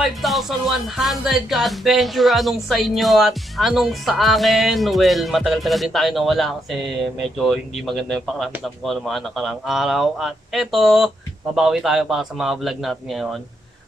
5,100 ka-adventure, anong sa inyo at anong sa akin? Well, matagal-tagal din tayo nawala kasi medyo hindi maganda yung pakiramdam ko ng mga nakarang araw. At eto, babawi tayo para sa mga vlog natin ngayon.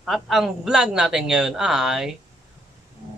At ang vlog natin ngayon ay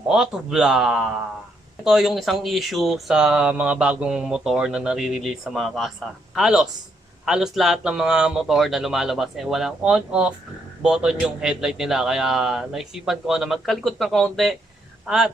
motovlog. Ito yung isang issue sa mga bagong motor na nare-release sa mga kasa. Halos lahat ng mga motor na lumalabas walang on-off button yung headlight nila. Kaya naisipan ko na magkalikot ng konti at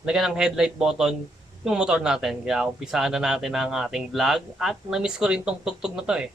lagyan ng headlight button yung motor natin. Kaya umpisaan na natin ang ating vlog at na-miss ko rin tong tugtog na to eh.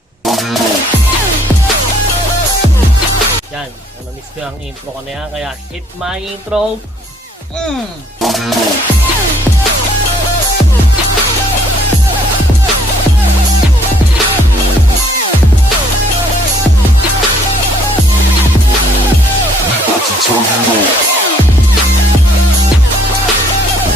Yan, na-miss ko yung intro ko na yan. Kaya hit my intro.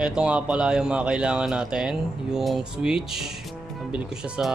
Ito nga pala yung mga kailangan natin, yung switch. Nabili ko siya sa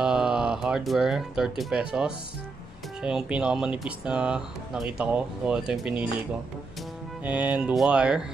hardware, 30 pesos. Siya yung pinakamanipis na nakita ko, so ito yung pinili ko. And wire,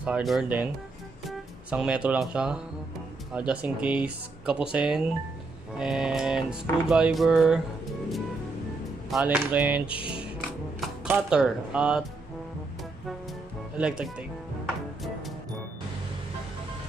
sa hardware din, 1 metro lang siya, just in case kapusin. And screwdriver, Allen wrench, cutter, at electric tape.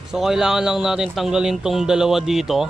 So kailangan lang natin tanggalin tong dalawa dito,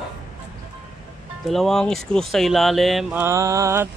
dalawang screws sa ilalim at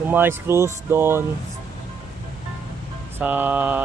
yung mga screws doon sa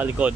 likod.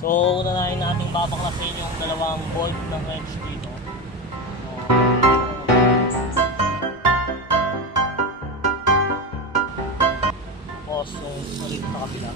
So unahin natin babaklasin yung dalawang bolt ng wrench dito. So ulit sa kabila.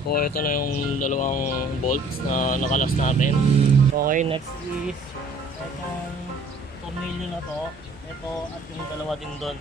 So ito na yung dalawang bolts na nakalas natin. Okay, next is itong tornilyo na to. Ito at yung dalawa din doon.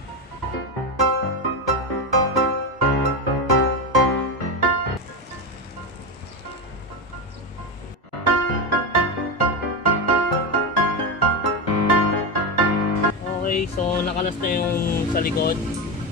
Okay, so nakalas na yung sa likod.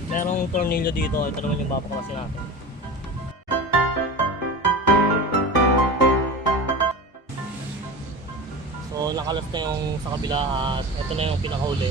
Merong tornilyo dito. Ito naman yung babaklasin natin. So nakalas na yung sa kabila at ito na yung pinakahuli.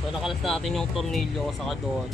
So nakalas na natin yung tornilyo saka doon.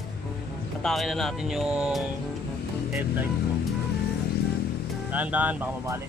Atakin na natin yung headlight. Dahan-dahan baka mabali.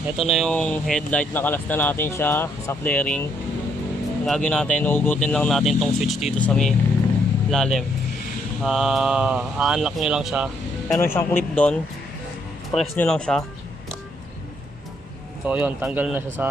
Ito na yung headlight, nakalas na natin siya sa flaring. Ang gagawin natin, hugutin lang natin tong switch dito sa may ilalim. A-unlock nyo lang siya. Meron siyang clip doon. Press nyo lang siya. So yun, tanggal na siya sa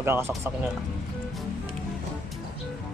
pagkakasaksak niya.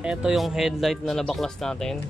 Ito yung headlight na nabaklas natin.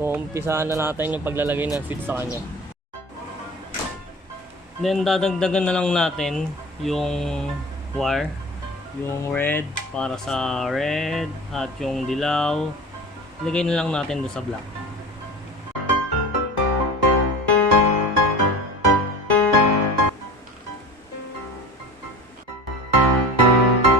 So umpisahan na natin yung paglalagay ng switch sa kanya. Then dadagdagan na lang natin yung wire, yung red para sa red at yung dilaw. Ilagay na lang natin doon sa black.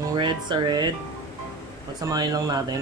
Yung red sa red, pagsamahin lang natin.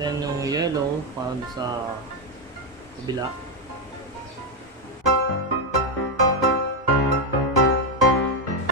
Then yung yellow found sa kabila.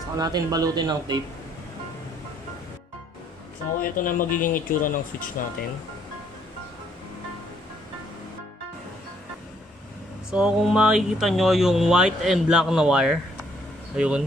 Saka natin balutin ng tape. So ito na magiging itsura ng switch natin. So kung makikita nyo yung white and black na wire, ayun,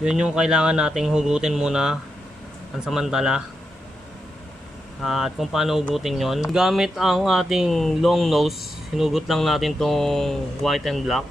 yun yung kailangan nating hugutin muna pansamantala. At kung paano hugutin yon, gamit ang ating long nose, hinugot lang natin tong white and black.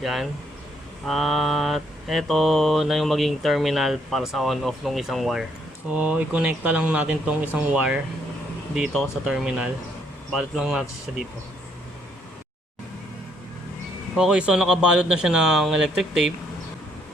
Yan. At eto na yung maging terminal para sa on off ng isang wire. So i-connecta lang natin tong isang wire dito sa terminal. Balot lang natin siya dito. Okay, so nakabalot na siya ng electric tape.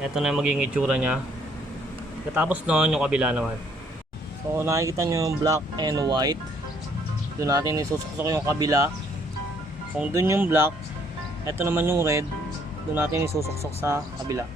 Ito na yung magiging itsura niya. Katapos noon yung kabila naman. So nakikita nyo yung black and white. Doon natin isusuksok yung kabila. Kung doon yung black, ito naman yung red. Doon natin isusuksok sa kabila.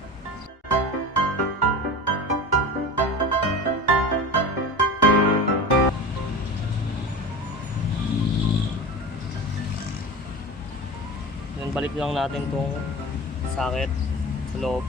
Balik lang natin tong socket sa loob.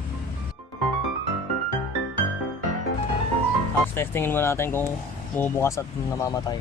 Tapos testingin mo natin kung bumubukas at namamatay.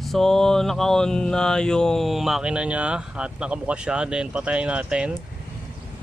So naka-on na yung makina niya at nakabukas siya. Then patayin natin.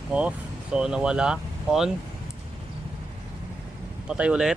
Off. So nawala. On. Patay ulit.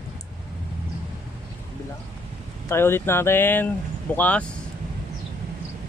Try ulit natin. Bukas.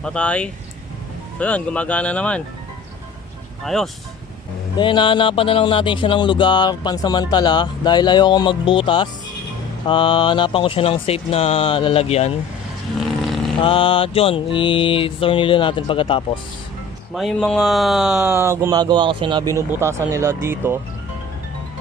Patay. So yun, gumagana naman. Ayos. Then hanapan na lang natin siya ng lugar pansamantala dahil ayoko magbutas. Hanapan ko siya ng safe na lalagyan. At yun, i-tornilyo natin pagkatapos. May mga gumagawa kasi na binubutasan nila dito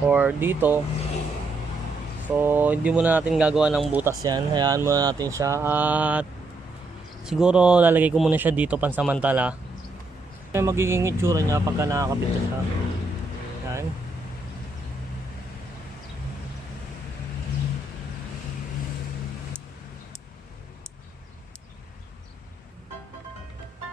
or dito. So hindi muna natin gagawa ng butas yan. Hayaan muna natin siya. At siguro lalagay ko muna siya dito pansamantala. Yung magiging itsura niya pagka nakakabit na siya. Yan.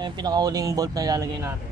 Yung pinakauling bolt na ilalagay natin.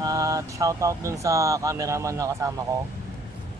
At shoutout dun sa cameraman na kasama ko.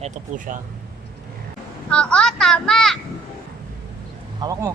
Ito po siya. Oo, tama! Hawak mo.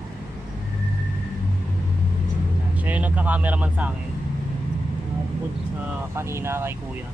Siya yung nagka-cameraman sa akin. Kanina kay kuya.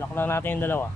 Lock lang natin yung dalawa.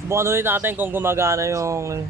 Subukan ulit natin kung gumagana yung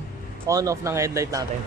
on-off ng headlight natin.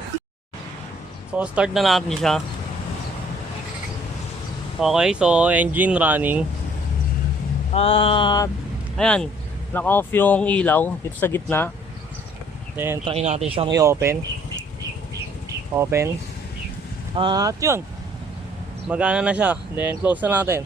So start na natin siya. Okay, so engine running. At ayan, naka-off yung ilaw dito sa gitna. Then try natin siyang i-open. Open. At yun, magana na siya. Then close na natin.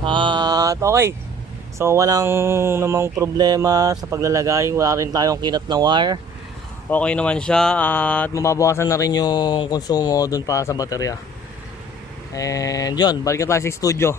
At okay, so walang namang problema sa paglalagay. Wala rin tayong kinat na wire. Okay naman siya. At mababawasan na rin yung konsumo dun pa sa baterya. And yun, balik na tayo sa studio.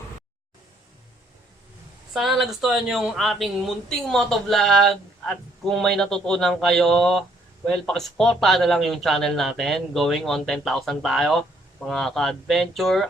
Sana nagustuhan yung ating munting motovlog. At kung may natutunan kayo, well, pakisuporta na lang yung channel natin. Going on 10,000 tayo, mga ka-adventure.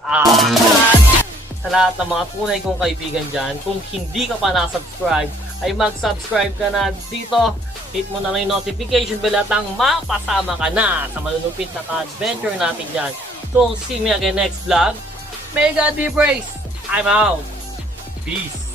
Sa lahat ng mga tunay kong kaibigan dyan, kung hindi ka pa nakasubscribe, ay mag-subscribe ka na dito. Hit mo na rin yung notification bell at ang mapasama ka na sa malulupit na ka-adventure natin dyan. So, see me again next vlog. May God be praised. I'm out. Peace.